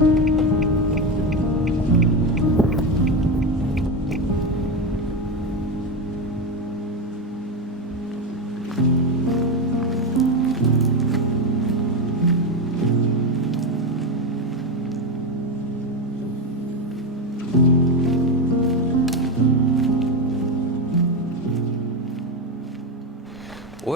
What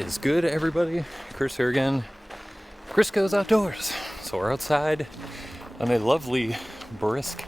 is good, everybody? Chris here again. Chris Goes Outdoors. So we're outside on a lovely, brisk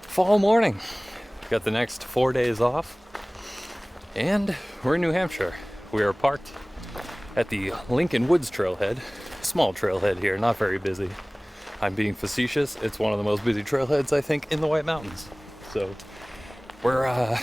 fall morning. We've got the next 4 days off, and we're in New Hampshire. We are parked at the Lincoln Woods Trailhead. Small trailhead here, not very busy. I'm being facetious. It's one of the most busy trailheads, I think, in the White Mountains. So we're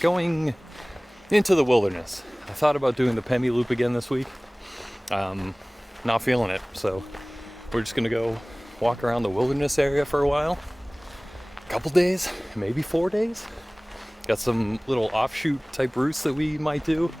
going into the wilderness. I thought about doing the Pemi loop again this week. Not feeling it, so we're just gonna go walk around the wilderness area for a while. A couple days, maybe 4 days. Got some little offshoot type routes that we might do.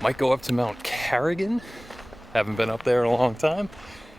Might go up to Mt Carrigain. Haven't been up there in a long time.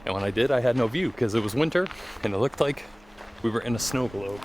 And when I did, I had no view because it was winter and it looked like we were in a snow globe.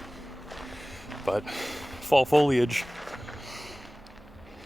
But fall foliage,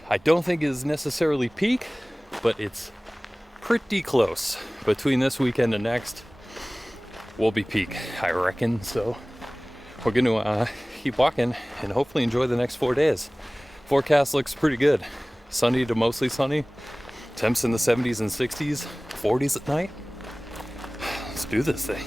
I don't think is necessarily peak, but it's pretty close. Between this weekend and next, we'll be peak, I reckon. So we're gonna keep walking and hopefully enjoy the next 4 days. Forecast looks pretty good. Sunny to mostly sunny. Temps in the 70s and 60s, 40s at night. Let's do this thing.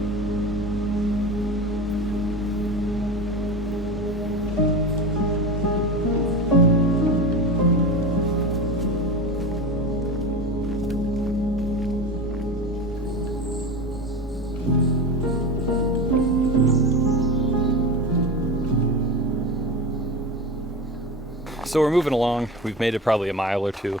So we're moving along. We've made it probably a mile or two,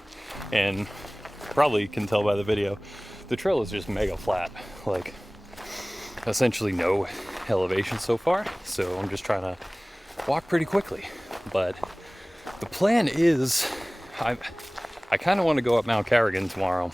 and probably can tell by the video, the trail is just mega flat, like essentially no elevation so far. So I'm just trying to walk pretty quickly. But the plan is, I kind of want to go up Mt Carrigain tomorrow,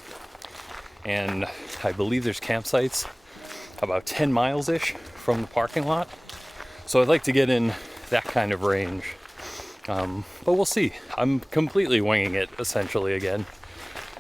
and I believe there's campsites about 10 miles-ish from the parking lot. So I'd like to get in that kind of range. But we'll see. I'm completely winging it essentially again,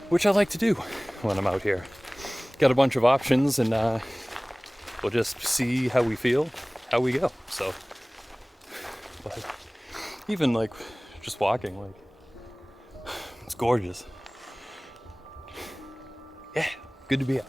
which I like to do when I'm out here. Got a bunch of options, and we'll just see how we feel, how we go. So, but even like just walking, like it's gorgeous. Yeah, good to be out.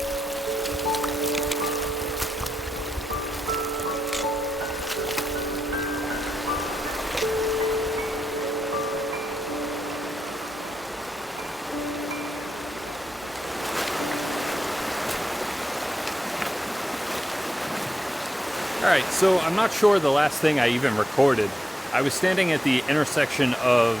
Alright, so I'm not sure the last thing I even recorded. I was standing at the intersection of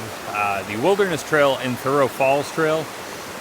the Wilderness Trail and Thoreau Falls Trail,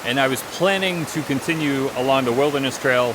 and I was planning to continue along the Wilderness Trail,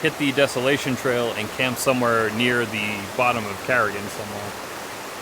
hit the Desolation Trail, and camp somewhere near the bottom of Carrigain somewhere.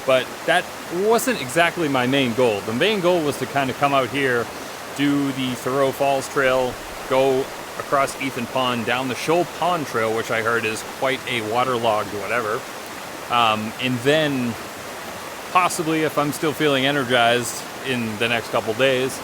But that wasn't exactly my main goal. The main goal was to kind of come out here, do the Thoreau Falls Trail, go across Ethan Pond, down the Shoal Pond Trail, which I heard is quite a waterlogged whatever, and then possibly, if I'm still feeling energized in the next couple days,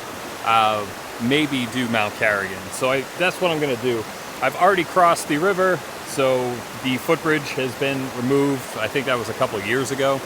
maybe do Mt Carrigain. So that's what I'm going to do. I've already crossed the river, so the footbridge has been removed. I think that was a couple years ago.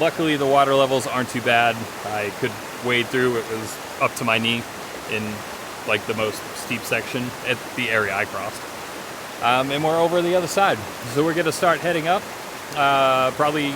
Luckily, the water levels aren't too bad. I could wade through. It was up to my knee in like the most steep section at the area I crossed. And we're over the other side. So we're going to start heading up. Probably,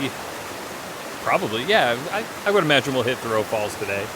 yeah, I would imagine we'll hit Thoreau Falls today.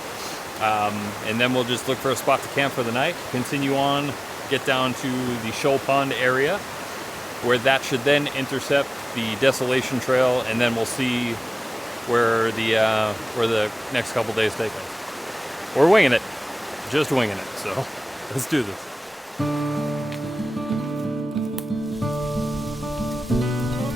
And then we'll just look for a spot to camp for the night, continue on, get down to the Shoal Pond area, where that should then intercept the Desolation Trail, and then we'll see where the next couple days take us. We're winging it. Just winging it, so let's do this.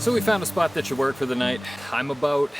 So we found a spot that should work for the night. I'm about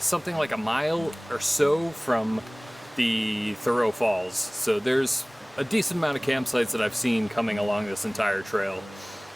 something like a mile or so from the Thoreau Falls. So there's a decent amount of campsites that I've seen coming along this entire trail.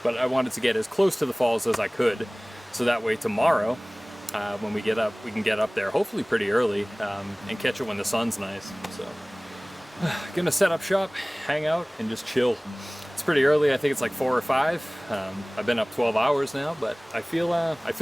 But I wanted to get as close to the falls as I could. So that way tomorrow, when we get up, we can get up there hopefully pretty early and catch it when the sun's nice. So gonna set up shop, hang out, and just chill. It's pretty early. I think it's like 4 or 5. I've been up 12 hours now, but I feel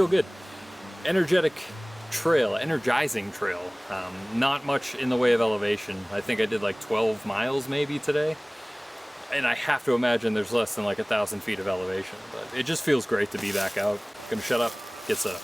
good. Energizing trail. Not much in the way of elevation. I think I did like 12 miles maybe today, and I have to imagine there's less than like 1,000 feet of elevation. But it just feels great to be back out. Gonna shut up, get set up.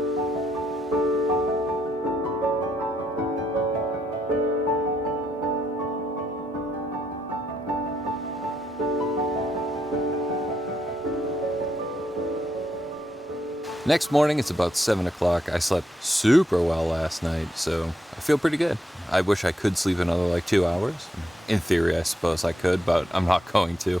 Next morning, it's about 7 o'clock. I slept super well last night, so I feel pretty good. I wish I could sleep another like 2 hours. In theory, I suppose I could, but I'm not going to.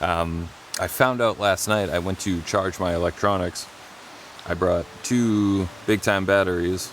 I found out last night I went to charge my electronics. I brought 2 big time batteries.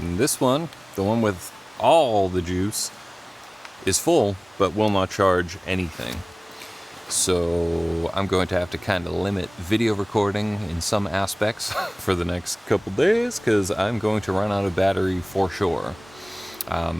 And this one, the one with all the juice, is full, but will not charge anything. So I'm going to have to kind of limit video recording in some aspects for the next couple days, because I'm going to run out of battery for sure.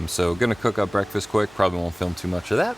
So gonna cook up breakfast quick, probably won't film too much of that.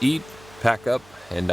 Eat, pack up, and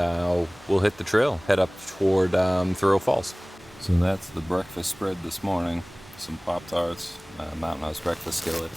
we'll hit the trail, head up toward Thoreau Falls. So that's the breakfast spread this morning. Some Pop-Tarts, Mountain House breakfast skillet,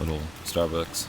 little Starbucks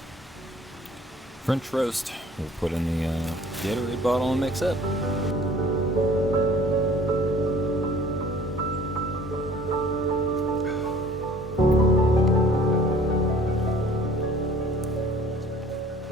French roast. We'll put in the Gatorade bottle and mix it.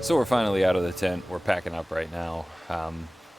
So we're finally out of the tent. We're packing up right now.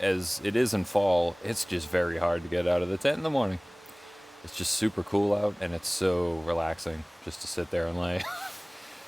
As it is in fall, it's just very hard to get out of the tent in the morning. It's just super cool out, and it's so relaxing just to sit there and lay.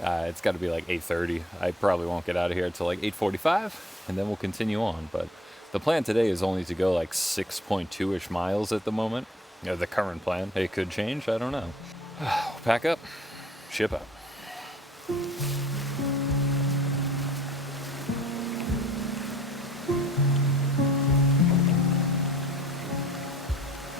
It's got to be like 8:30. I probably won't get out of here until like 8:45, and then we'll continue on. But the plan today is only to go like 6.2-ish miles at the moment. You know, the current plan. It could change. I don't know. Pack up, ship out.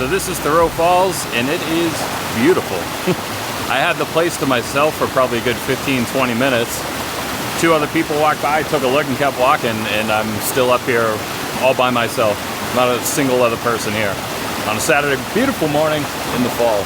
So this is Thoreau Falls, and it is beautiful. I had the place to myself for probably a good 15-20 minutes. 2 other people walked by, took a look, and kept walking, and I'm still up here all by myself. Not a single other person here. On a Saturday, beautiful morning in the fall.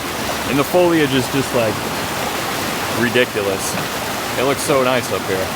And the foliage is just like ridiculous. It looks so nice up here.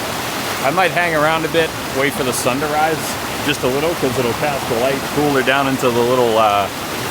I might hang around a bit, wait for the sun to rise just a little, because it'll cast the light cooler down into the little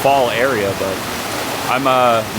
fall area, but I'm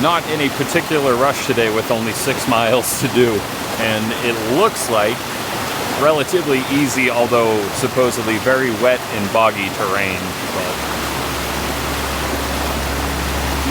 not in a particular rush today with only 6 miles to do, and it looks like relatively easy, although supposedly very wet and boggy terrain. But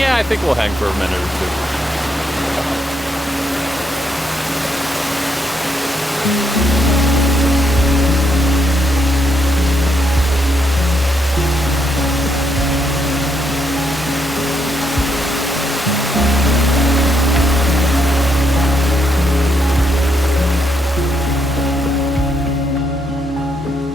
yeah, I think we'll hang for a minute or two.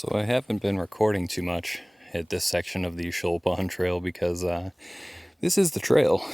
So I haven't been recording too much at this section of the Shoal Pond Trail because this is the trail.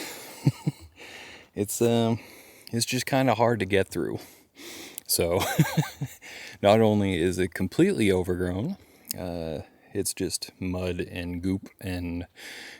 It's just kind of hard to get through. So not only is it completely overgrown, it's just mud and goop and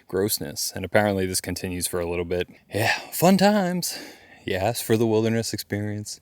grossness. And apparently this continues for a little bit. Yeah, fun times. You ask for the wilderness experience,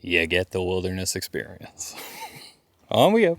you get the wilderness experience. On we go.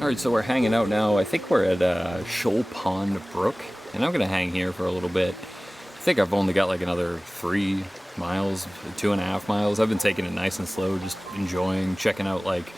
Alright, so we're hanging out now. I think we're at Shoal Pond Brook, and I'm going to hang here for a little bit. I think I've only got like another 3 miles, 2.5 miles. I've been taking it nice and slow, just enjoying, checking out like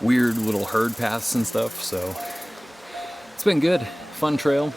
weird little herd paths and stuff, so it's been good. Fun trail,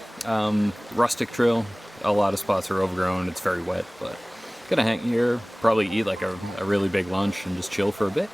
rustic trail. A lot of spots are overgrown, it's very wet, but gonna hang here, probably eat like a really big lunch and just chill for a bit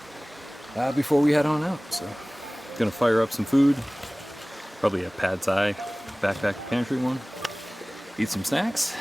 before we head on out. So gonna fire up some food, probably a pad thai backpack pantry one, eat some snacks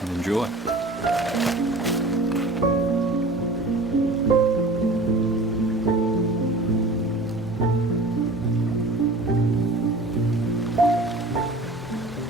and enjoy.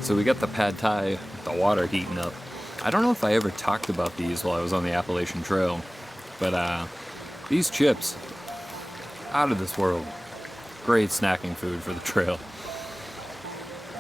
So we got the pad thai, the water heating up. I don't know if I ever talked about these while I was on the Appalachian Trail, but these chips, out of this world. Great snacking food for the trail.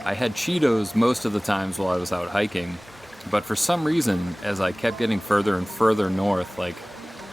I had Cheetos most of the times while I was out hiking, but for some reason, as I kept getting further and further north, like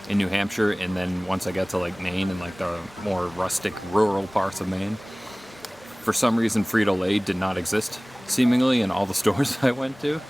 in New Hampshire, and then once I got to like Maine and like the more rustic rural parts of Maine, for some reason Frito-Lay did not exist, seemingly, in all the stores I went to.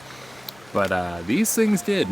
But these things did.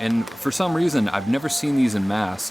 And for some reason, I've never seen these in mass,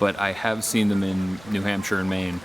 but I have seen them in New Hampshire and Maine.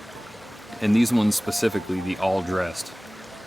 And these ones specifically, the all dressed,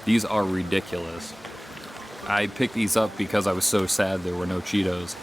these are ridiculous. I picked these up because I was so sad there were no Cheetos.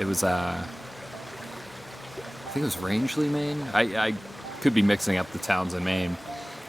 It was, I think it was Rangeley, Maine. I could be mixing up the towns in Maine,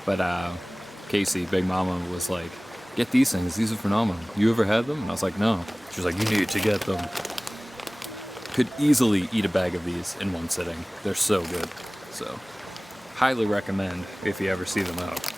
but Casey, Big Mama, was like, get these things, these are phenomenal. You ever had them? And I was like, no. She was like, you need to get them. Could easily eat a bag of these in one sitting. They're so good. So highly recommend if you ever see them out.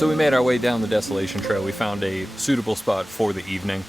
So we made our way down the Desolation Trail. We found a suitable spot for the evening.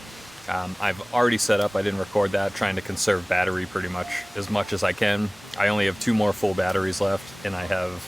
I've already set up, I didn't record that, trying to conserve battery pretty much as I can. I only have 2 more full batteries left, and I have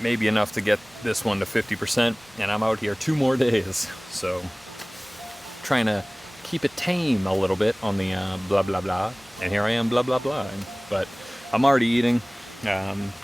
maybe enough to get this one to 50%, and I'm out here 2 more days. So trying to keep it tame a little bit on the blah blah blah, and here I am blah blah blah. But I'm already eating.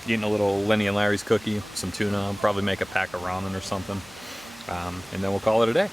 Eating a little Lenny and Larry's cookie, some tuna. I'll probably make a pack of ramen or something, and then we'll call it a day.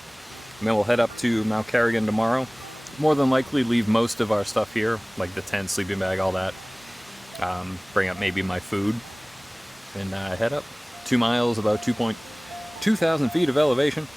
And then we'll head up to Mt Carrigain tomorrow. More than likely leave most of our stuff here, like the tent, sleeping bag, all that. Bring up maybe my food, and head up 2 miles, about 2,000 feet of elevation.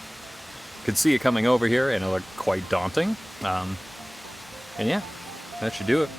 Could see it coming over here, and it looked quite daunting. And yeah, that should do it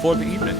for the evening.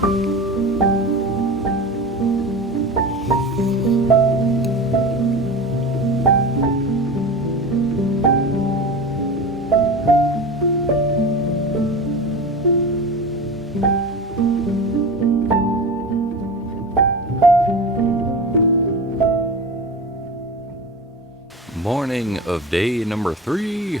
Morning of day number 3.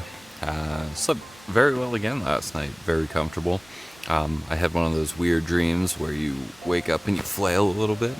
Slept very well again last night, very comfortable. I had one of those weird dreams where you wake up and you flail a little bit,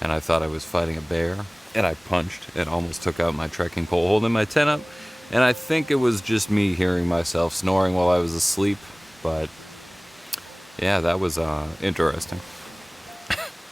and I thought I was fighting a bear, and I punched and almost took out my trekking pole holding my tent up, and I think it was just me hearing myself snoring while I was asleep, but yeah, that was interesting.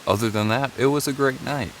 Other than that, it was a great night.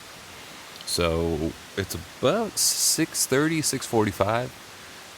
So it's about 6:30, 6:45.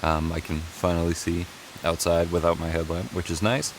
I can finally see outside without my headlamp, which is nice.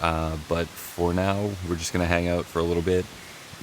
But for now, we're just going to hang out for a little bit,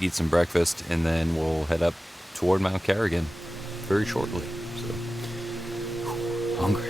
eat some breakfast, and then we'll head up toward Mt Carrigain very shortly. So, hungry.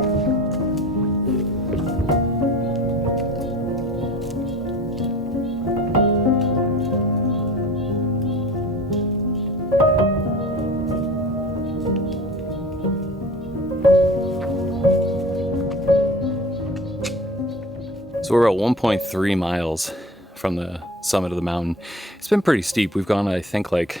So we're about 1.3 miles from the summit of the mountain. It's been pretty steep. We've gone, I think, like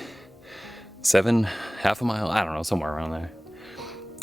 7, half a mile, I don't know, somewhere around there.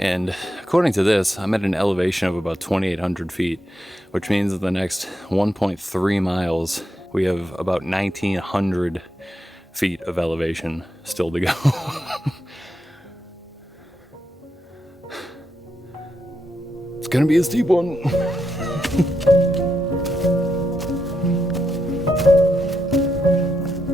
And according to this, I'm at an elevation of about 2,800 feet, which means that the next 1.3 miles, we have about 1,900 feet of elevation still to go. It's gonna be a steep one.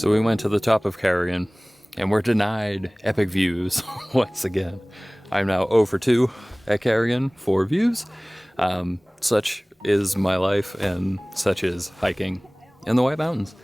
So we went to the top of Carrigain, and we're denied epic views once again. I'm now 0 for 2 at Carrigain for views. Such is my life, and such is hiking in the White Mountains.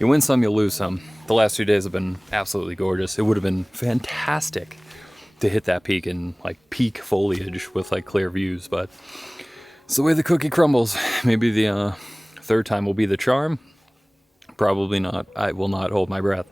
You win some, you lose some. The last 2 days have been absolutely gorgeous. It would have been fantastic to hit that peak in like peak foliage with like clear views, but it's the way the cookie crumbles. Maybe the third time will be the charm. Probably not. I will not hold my breath.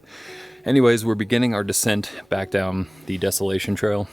Anyways, we're beginning our descent back down the Desolation Trail.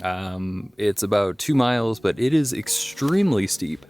It's about 2 miles, but it is extremely steep.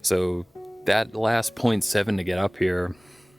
So that last 0.7 to get up here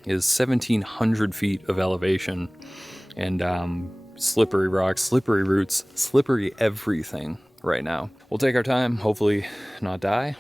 is 1,700 feet of elevation, and slippery rocks, slippery roots, slippery everything right now. We'll take our time, hopefully not die,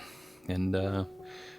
and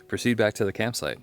proceed back to the campsite.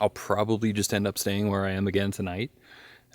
I'll probably just end up staying where I am again tonight.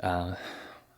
I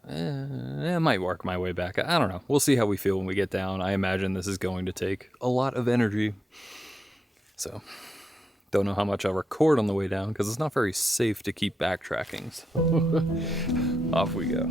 might work my way back. I don't know. We'll see how we feel when we get down. I imagine this is going to take a lot of energy. So, don't know how much I'll record on the way down because it's not very safe to keep backtracking. So off we go.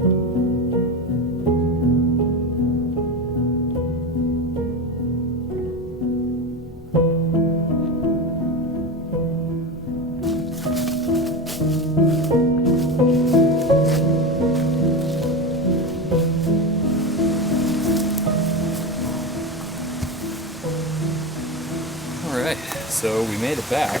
So we made it back,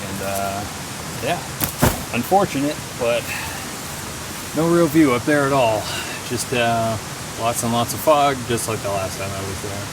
and yeah, unfortunate, but no real view up there at all. Just lots and lots of fog, just like the last time I was there.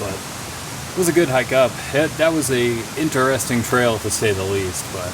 But it was a good hike up. That was a interesting trail to say the least, but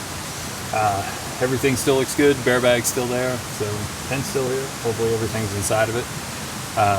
everything still looks good. Bear bag's still there, so tent's still here. Hopefully everything's inside of it.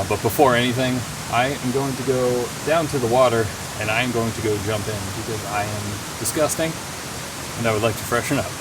But before anything, I am going to go down to the water, and I am going to go jump in because I am disgusting and I would like to freshen up.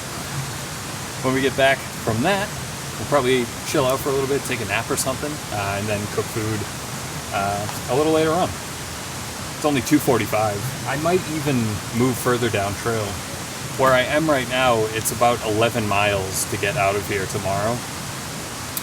When we get back from that, we'll probably chill out for a little bit, take a nap or something, and then cook food a little later on. It's only 2:45. I might even move further down trail. Where I am right now, it's about 11 miles to get out of here tomorrow.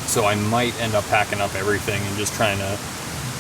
So I might end up packing up everything and just trying to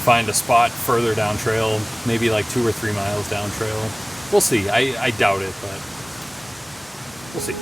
find a spot further down trail, maybe like 2 or 3 miles down trail. We'll see. I doubt it, but we'll see.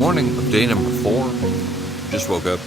Morning of day number 4. Just woke up.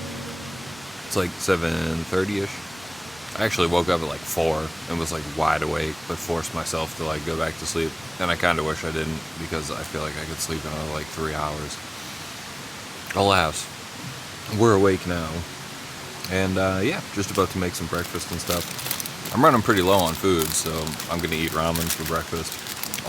It's like 7:30ish. I actually woke up at like 4 and was like wide awake, but forced myself to like go back to sleep. And I kind of wish I didn't, because I feel like I could sleep another like 3 hours. Alas, we're awake now. And yeah, just about to make some breakfast and stuff. I'm running pretty low on food, so I'm gonna eat ramen for breakfast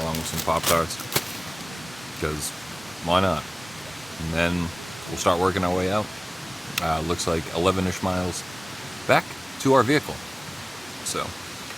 along with some Pop-Tarts, because why not? And then we'll start working our way out. Looks like 11-ish miles back to our vehicle. So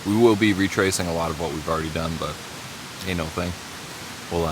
we will be retracing a lot of what we've already done, but ain't no thing. We'll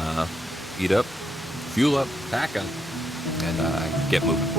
eat up, fuel up, pack up, and get moving.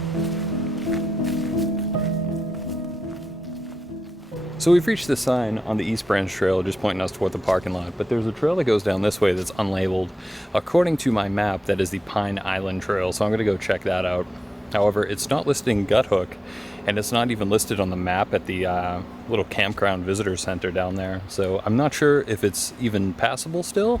So we've reached the sign on the East Branch Trail just pointing us toward the parking lot, but there's a trail that goes down this way that's unlabeled. According to my map, that is the Pine Island Trail, so I'm going to go check that out. However, it's not listed in Guthook, and it's not even listed on the map at the little campground visitor center down there. So I'm not sure if it's even passable still,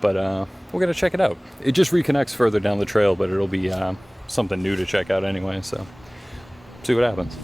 but we're going to check it out. It just reconnects further down the trail, but it'll be something new to check out anyway, so see what happens.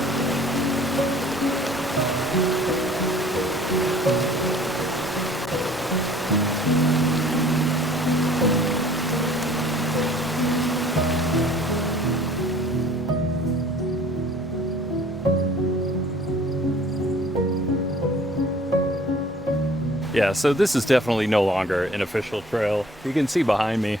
Yeah, so this is definitely no longer an official trail. You can see behind me,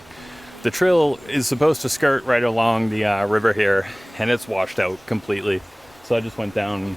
the trail is supposed to skirt right along the river here, and it's washed out completely. So I just went down and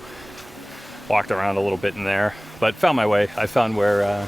walked around a little bit in there, but found my way. I found where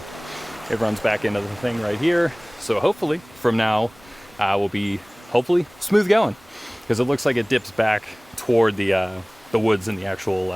it runs back into the thing right here. So hopefully from now will be hopefully smooth going, because it looks like it dips back toward the woods in the actual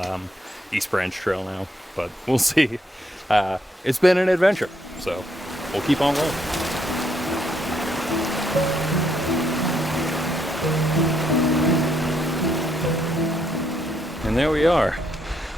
East Branch Trail now, but we'll see. It's been an adventure, so we'll keep on rolling. And there we are.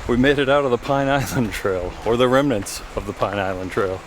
We made it out of the Pine Island Trail, or the remnants of the Pine Island Trail,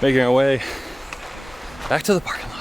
making our way back to the parking lot.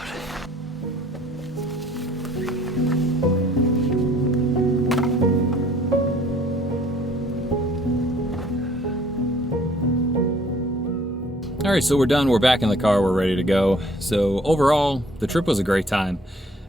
All right, so we're done. We're back in the car. We're ready to go. So overall, the trip was a great time.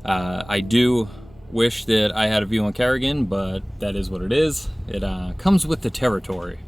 I do wish that I had a view on Carrigain, but that is what it is. It comes with the territory.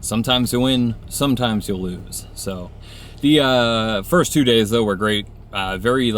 Sometimes you win, sometimes you'll lose. So the first 2 days, though, were great. Very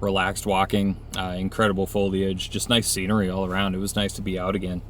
relaxed walking, incredible foliage, just nice scenery all around. It was nice to be out again,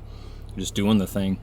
just doing the thing.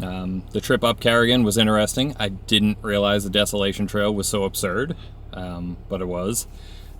The trip up Carrigain was interesting. I didn't realize the Desolation Trail was so absurd, but it was.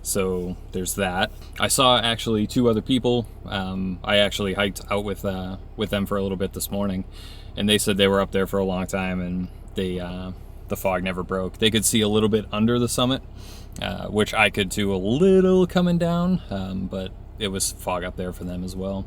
So there's that. I saw actually 2 other people. I actually hiked out with them for a little bit this morning, and they said they were up there for a long time, and the fog never broke. They could see a little bit under the summit, which I could too, a little coming down, but it was fog up there for them as well.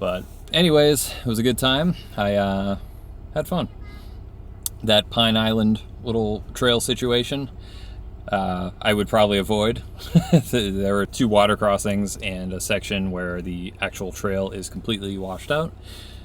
But anyways, it was a good time. I had fun. That Pine Island little trail situation, I would probably avoid. There were 2 water crossings and a section where the actual trail is completely washed out.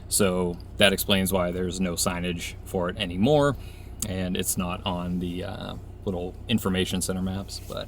So that explains why there's no signage for it anymore, and it's not on the little information center maps. But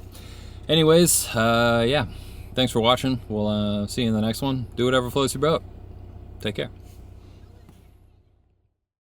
anyways, yeah, thanks for watching. We'll see you in the next one. Do whatever floats your boat. Take care.